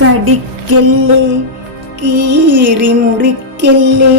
കടിക്കല്ലേ, കീറി മുറിക്കല്ലേ,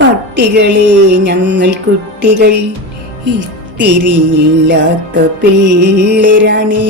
പട്ടികളെ ഞങ്ങൾ കുട്ടികൾ, ഇത്തിരിയില്ലാത്ത പിള്ളേരാണേ.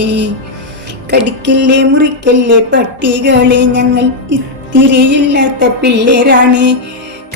കടിക്കല്ലേ മുറിക്കല്ലേ പട്ടികളെ, ഞങ്ങൾ ഇത്തിരിയില്ലാത്ത പിള്ളേരാണേ.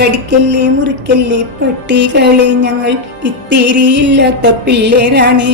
കടിക്കല്ലേ മുറിക്കല്ലേ പട്ടികളെ, ഞങ്ങൾ ഇത്തിരിയില്ലാത്ത പിള്ളേരാണേ.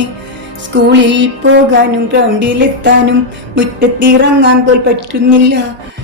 സ്കൂളിൽ പോകാനും ഗ്രൗണ്ടിലെത്താനും മുറ്റത്തിറങ്ങാൻ പോൽ പറ്റുന്നില്ല.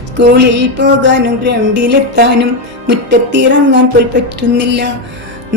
സ്കൂളിൽ പോകാനും ഗ്രൗണ്ടിലെത്താനും മുറ്റത്തിറങ്ങാൻ പോൽ പറ്റുന്നില്ല.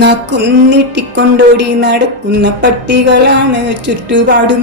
നാക്കും നീട്ടിക്കൊണ്ടോടി നടക്കുന്ന പട്ടികളാണ് ചുറ്റുപാടും.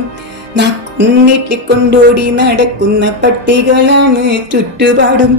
നാക്കും നീട്ടിക്കൊണ്ടോടി നടക്കുന്ന പട്ടികളാണ് ചുറ്റുപാടും.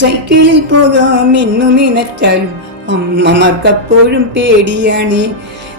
സൈക്കിളിൽ പോകാമെന്നു നനച്ചാലും അമ്മമാർക്കപ്പോഴും പേടിയാണ്.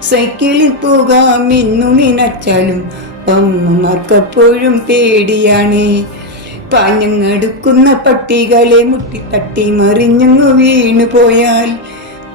സൈക്കിളിൽ പോകാമെന്നു നനച്ചാലും അമ്മമാർക്കപ്പോഴും പേടിയാണ്. പാഞ്ഞങ്ങടുക്കുന്ന പട്ടികളെ മുട്ടിത്തട്ടി മറിഞ്ഞങ്ങു വീണു പോയാൽ,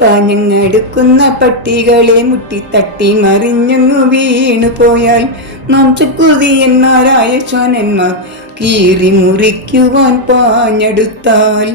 പാഞ്ഞങ്ങടുക്കുന്ന പട്ടികളെ മുട്ടിത്തട്ടി മറിഞ്ഞങ്ങു വീണു പോയാൽ, മാംസക്കൊതിയന്മാരായ ശ്വാനന്മാർ കീറി മുറിക്കുവാൻ പാഞ്ഞെടുത്താൽ,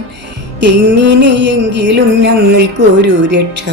എങ്ങനെയെങ്കിലും ഞങ്ങൾക്കൊരു രക്ഷ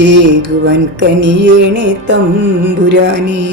ഏകുവാൻ കനിയേണേ തമ്പുരാനേ.